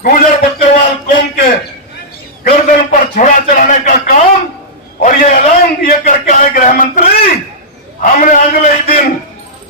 गुजर बकरवाल कौम के गर्दन पर छुरा चलाने का काम और ये ऐलान ये करके आए गृह मंत्री, हमने अगले ही दिन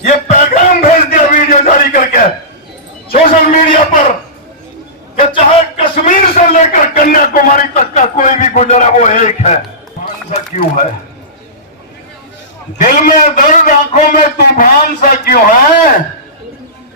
ये पैगाम भेज दिया वीडियो जारी करके सोशल मीडिया पर कि चाहे कश्मीर से लेकर कन्याकुमारी तक का कोई भी गुजर है वो एक है। सा क्यों है? दिल में दर्द, आंखों में तूफान सा क्यों है?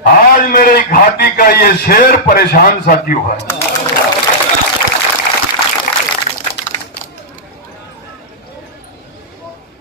आज मेरी घाटी का ये शेर परेशान सा क्यों है?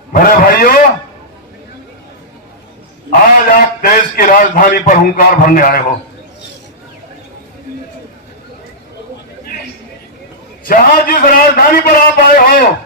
मेरे भाइयों, आज आप देश की राजधानी पर हुंकार भरने आए हो, जहां जिस राजधानी पर आप आए हो,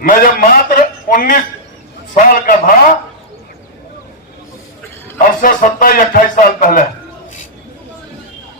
मैं जब मात्र 19 साल का था, अब से 27-28 साल पहले,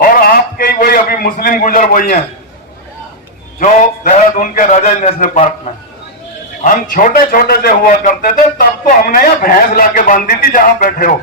और आपके ही वही अभी मुस्लिम गुजर वही हैं जो देहरादून के राजा नेशनल पार्क में हम छोटे छोटे से हुआ करते थे, तब तो हमने यह भैंस लाके बांधी थी जहां बैठे हो।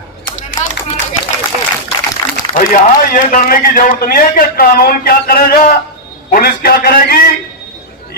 और यहां ये डरने की जरूरत नहीं है कि कानून क्या करेगा, पुलिस क्या करेगी।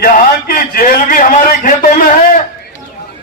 यहाँ की जेल भी हमारे खेतों में है,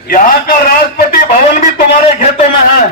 यहाँ का राष्ट्रपति भवन भी तुम्हारे खेतों में है,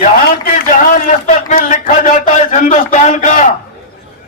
यहाँ की जहां मुस्तकबिल लिखा जाता है हिंदुस्तान का,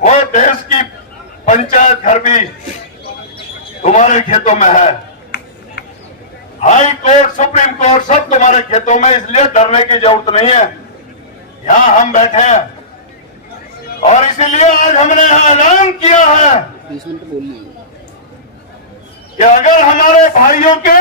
वो देश की पंचायत घर भी तुम्हारे खेतों में है, हाई कोर्ट, सुप्रीम कोर्ट सब तुम्हारे खेतों में। इसलिए डरने की जरूरत नहीं है, यहाँ हम बैठे हैं। और इसीलिए आज हमने यहाँ ऐलान किया है कि अगर हमारे भाइयों के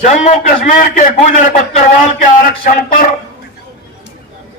जम्मू कश्मीर के गुजर बकरवाल के आरक्षण पर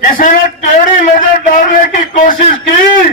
किसी ने टेढ़ी नजर डालने की कोशिश की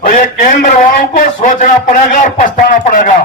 तो ये केंद्र वालों को सोचना पड़ेगा और पछताना पड़ेगा,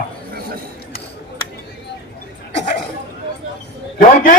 क्योंकि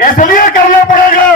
इसलिए करना पड़ेगा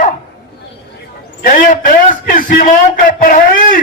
कि ये देश की सीमाओं का प्रहरी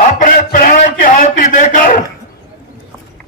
अपने प्राणों की आहुति देकर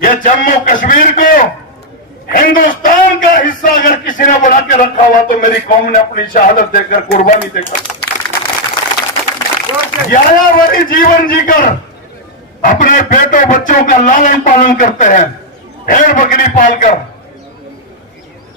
ये जम्मू कश्मीर को हिंदुस्तान का हिस्सा अगर किसी ने बना के रखा हुआ तो मेरी कौम ने अपनी शहादत देकर, कुर्बानी देकर, यायावरी जीवन जीकर अपने बेटों बच्चों का लालन पालन करते हैं, भेड़ बकरी पालकर।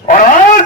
और आज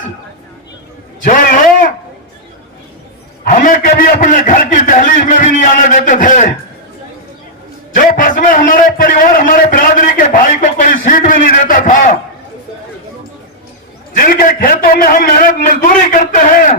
जो लोग हमें कभी अपने घर की दहलीज में भी नहीं आने देते थे, जो बस में हमारे परिवार, हमारे बिरादरी के भाई को कोई सीट भी नहीं देता था, जिनके खेतों में हम मेहनत मजदूरी करते हैं,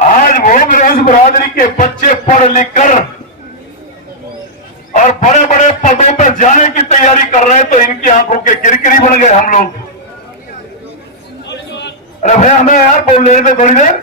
आज वो उस बिरादरी के बच्चे पढ़ लिख कर और बड़े बड़े पदों पर जाने की तैयारी कर रहे हैं, तो इनकी आंखों के किरकिरी बन गए हम लोग। अरे भैया हमें यार बोल रहे थे थोड़ी देर,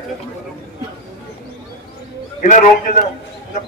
इन्हें रोक के जाओ।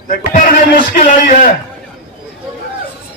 पर जो मुश्किल आई है,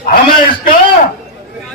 हमें इसका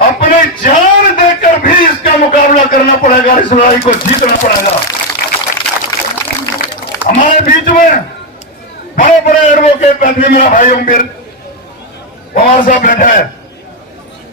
अपनी जान देकर भी इसका मुकाबला करना पड़ेगा, इस लड़ाई को जीतना पड़ेगा। हमारे बीच में बड़े बड़े एडवोकेट बैठे, मेरा भाई अमीर पवार साहब बैठे हैं,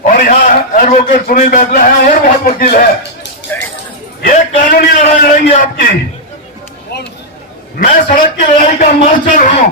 और यहाँ एडवोकेट सुनील बैठला है, और बहुत वकील है। ये कानूनी लड़ाई लड़ेंगे आपकी। मैं सड़क की लड़ाई का मास्टर हूं,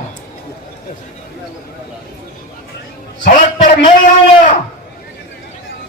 सड़क पर मैं लड़ूंगा,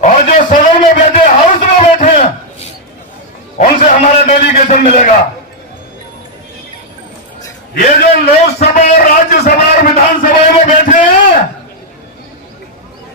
और जो सदन में बैठे, हाउस में बैठे, उनसे हमारा डेलीगेशन मिलेगा। ये जो लोकसभा और राज्यसभा और विधानसभा में बैठे हैं,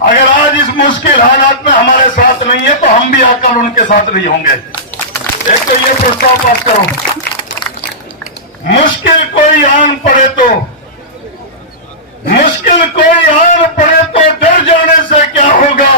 अगर आज इस मुश्किल हालात में हमारे साथ नहीं है तो हम भी आकर उनके साथ नहीं होंगे। एक तो ये प्रस्ताव पास करो, मुश्किल कोई आन पड़े तो, मुश्किल कोई आन पड़े तो डर जाने से क्या होगा,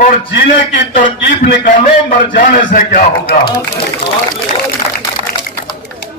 और जीने की तरकीब निकालो, मर जाने से क्या होगा।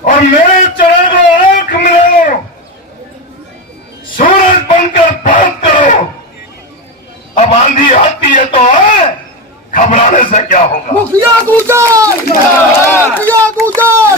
और मेरे चेहरे को आंख मिलाओ, सूरज बनकर बात करो। अब आंधी आती है तो घबराने से क्या होगा। मुखिया गुजर, मुखिया गुजर।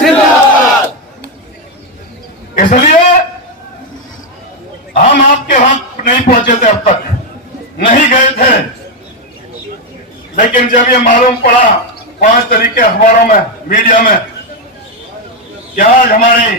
इसलिए हम आपके वहां नहीं पहुंचे थे, अब तक नहीं गए थे, लेकिन जब ये मालूम पड़ा 5 तारीख के अखबारों में, मीडिया में, कि आज हमारी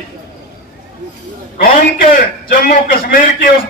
कौम के जम्मू कश्मीर की उस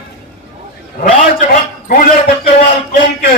राजभक्त गुजर बकरवाल कौम के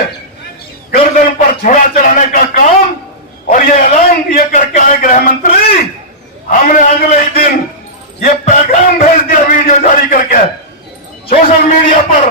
गर्दन पर छुरा चलाने का काम और ये ऐलान ये करके आए गृह मंत्री, हमने अगले ही दिन ये पैगाम भेज दिया वीडियो जारी करके सोशल मीडिया पर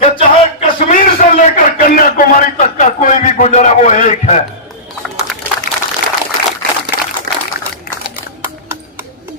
कि चाहे कश्मीर से लेकर कन्याकुमारी तक का कोई भी गुजर है वो एक है।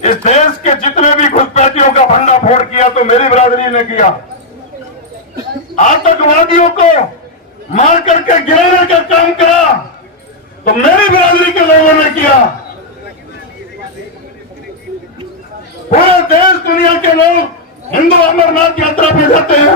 इस देश के जितने भी घुसपैठियों का भंडा फोड़ किया तो मेरी बिरादरी ने किया, आतंकवादियों को मार करके गिराने का काम करा तो मेरी बिरादरी के लोगों ने किया। पूरे देश दुनिया के लोग हिंदू अमरनाथ यात्रा पे जाते हैं,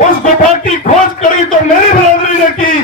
उस गुफा की खोज करी तो मेरी बिरादरी ने की।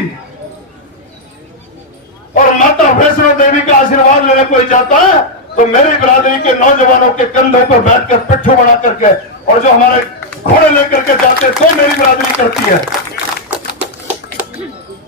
और माता वैष्णो देवी का आशीर्वाद लेने कोई जाता है तो मेरी बिरादरी के नौजवानों के कंधों पर बैठकर पिट्ठू बना करके और जो हमारे घोड़े लेकर के जाते तो मेरी बिरादरी करती है।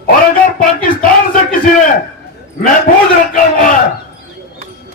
और अगर पाकिस्तान से किसी ने महफूज रखा हुआ है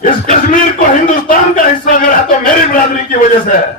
इस कश्मीर को हिंदुस्तान का हिस्सा अगर है तो मेरी बिरादरी की वजह से है।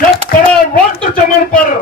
जब पड़ा वक्त चमन पर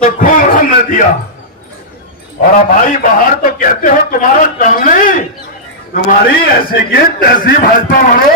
तो खून हमने दिया। और अब भाई बाहर तो कहते हो तुम्हारा काम नहीं, तुम्हारी ऐसी की तैसी भाजपा बनो।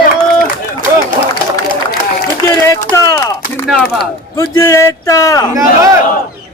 गुज्जर एकता जिंदाबाद, गुज्जर एकता जिंदाबाद।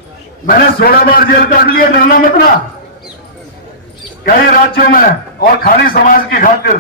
मैंने 16 बार जेल काट लिया, डरना मत ना, कई राज्यों में और खाली समाज की खातिर।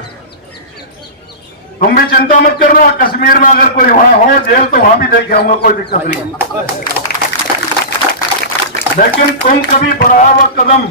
तुम भी चिंता मत करना, कश्मीर में अगर कोई वहां हो जेल तो वहां भी देखे आऊंगा, कोई दिक्कत नहीं। लेकिन तुम कभी बढ़ा हुआ कदम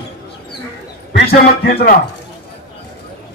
पीछे मत खींचना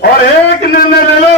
और एक निर्णय ले लो,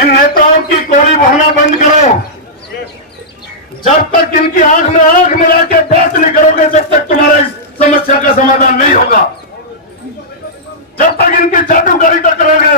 इन नेताओं की गोली भरना बंद करो। जब तक इनकी आंख में आंख मिला के बात नहीं करोगे जब तक तुम्हारा इस समस्या का समाधान नहीं होगा। जब तक इनकी जादूगरी तक करोगे,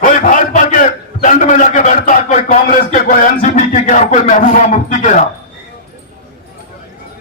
कोई भाजपा के टेंट में जाके बैठता, कोई कांग्रेस के, कोई एनसीपी के क्या, कोई महबूबा मुफ्ती के यहाँ,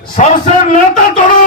सबसे नाता तोड़ो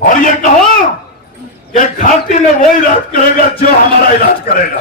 और ये कहो कि घाटी में वो इलाज करेगा जो हमारा इलाज करेगा।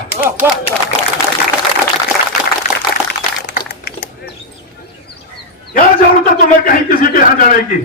क्या जरूरत है तुम्हें कहीं किसी के यहां जाने की?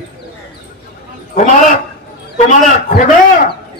तुम्हारा खुदा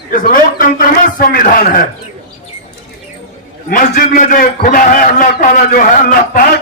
इस लोकतंत्र में संविधान है। मस्जिद में जो खुदा है, अल्लाह ताला जो है, अल्लाह पाक,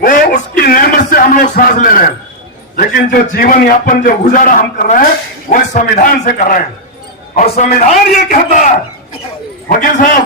वो उसकी नेमत से हम लोग सांस ले रहे हैं। लेकिन जो जीवन यापन जो गुजारा हम कर रहे हैं वो इस संविधान से कर रहे हैं। और संविधान ये कहता है, वकील साहब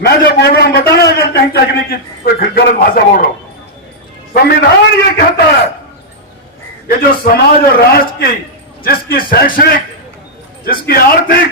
मैं जो बोल रहा हूं बताना अगर कहीं टेक्निक की कोई गलत भाषा बोल रहा हूं, संविधान ये कहता है कि जो समाज और राष्ट्र की, जिसकी शैक्षणिक, जिसकी आर्थिक,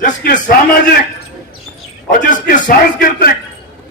जिसकी सामाजिक और जिसकी सांस्कृतिक,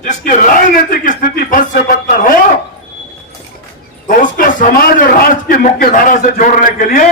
जिसकी राजनीतिक स्थिति बद से बदतर हो तो उसको समाज और राष्ट्र की मुख्य धारा से जोड़ने के लिए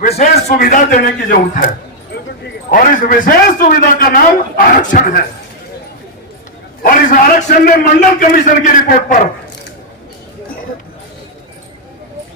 विशेष सुविधा देने की जरूरत है। और इस विशेष सुविधा का नाम आरक्षण है। और इस आरक्षण ने मंडल कमीशन की रिपोर्ट पर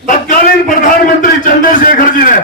तत्कालीन प्रधानमंत्री चंद्रशेखर जी ने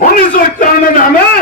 1991 में हमें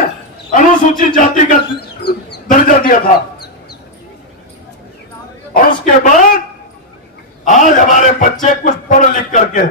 अनुसूचित जाति का दर्जा दिया था। और उसके बाद आज हमारे बच्चे कुछ पढ़ लिख करके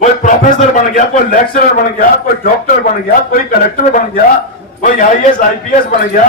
कोई प्रोफेसर बन गया, कोई लेक्चरर बन गया, कोई डॉक्टर बन गया, कोई कलेक्टर बन गया, कोई आईएएस आईपीएस बन गया,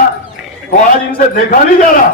तो आज इनसे देखा नहीं जा रहा,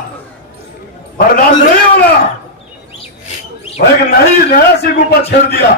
बर्दाश्त नहीं हो रहा। एक नया सिगुपा छेड़ दिया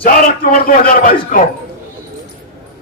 4 अक्टूबर 2022 को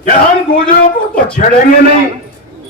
कि हम गुजरों को तो छेड़ेंगे नहीं,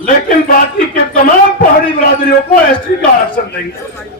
लेकिन बाकी के तमाम पहाड़ी बिरादरियों को एसटी का आरक्षण देंगे।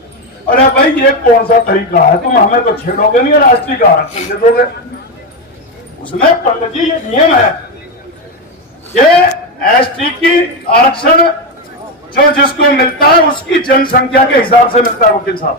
अरे भाई ये कौन सा तरीका है? तुम हमें तो छेड़ोगे नहीं और एसटी का आरक्षण दे दोगे। उसमें पंडित जी ये नियम है कि एसटी की आरक्षण जो जिसको मिलता है उसकी जनसंख्या के हिसाब से मिलता है वकील साहब।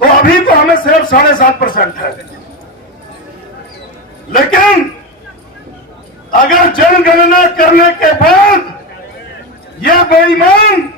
तो अभी तो हमें सिर्फ 7.5% है, लेकिन अगर जनगणना करने के बाद यह बेईमान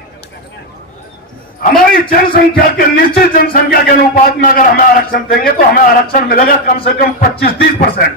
हमारी जनसंख्या के निश्चित जनसंख्या के अनुपात में अगर हमें आरक्षण देंगे तो हमें आरक्षण मिलेगा कम से कम 25-30%।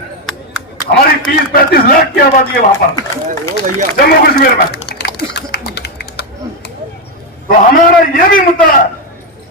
हमारी 30-35 लाख की आबादी है वहां पर जम्मू कश्मीर में। तो हमारा ये भी मुद्दा है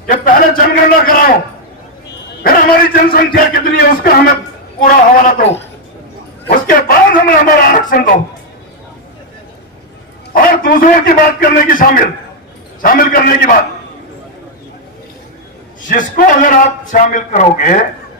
कि पहले जनगणना कराओ, फिर हमारी जनसंख्या कितनी है उसका हमें पूरा हवाला दो, उसके बाद हमें हमारा आरक्षण दो। और दूसरों की बात करने की शामिल करने की बात, जिसको अगर आप शामिल करोगे,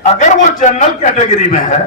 अगर वो जनरल कैटेगरी में है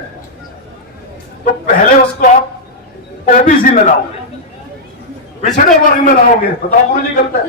तो पहले उसको आप ओबीसी में लाओगे, पिछड़े वर्ग में लाओगे। बताओ गुरु जी गलत है?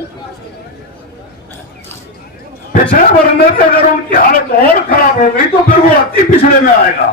पिछड़े वर्ग में भी अगर उनकी हालत और खराब हो गई तो फिर वो अति पिछड़े में आएगा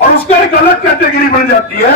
और उसका एक अलग कैटेगरी बन जाती है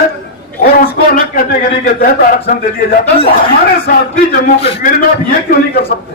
और उसको अलग कैटेगरी के तहत आरक्षण दे दिया जाता है। तो हमारे साथ भी जम्मू कश्मीर में आप ये क्यों नहीं कर सकते?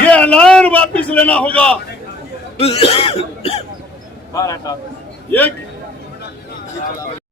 ये ऐलान वापिस लेना होगा। ये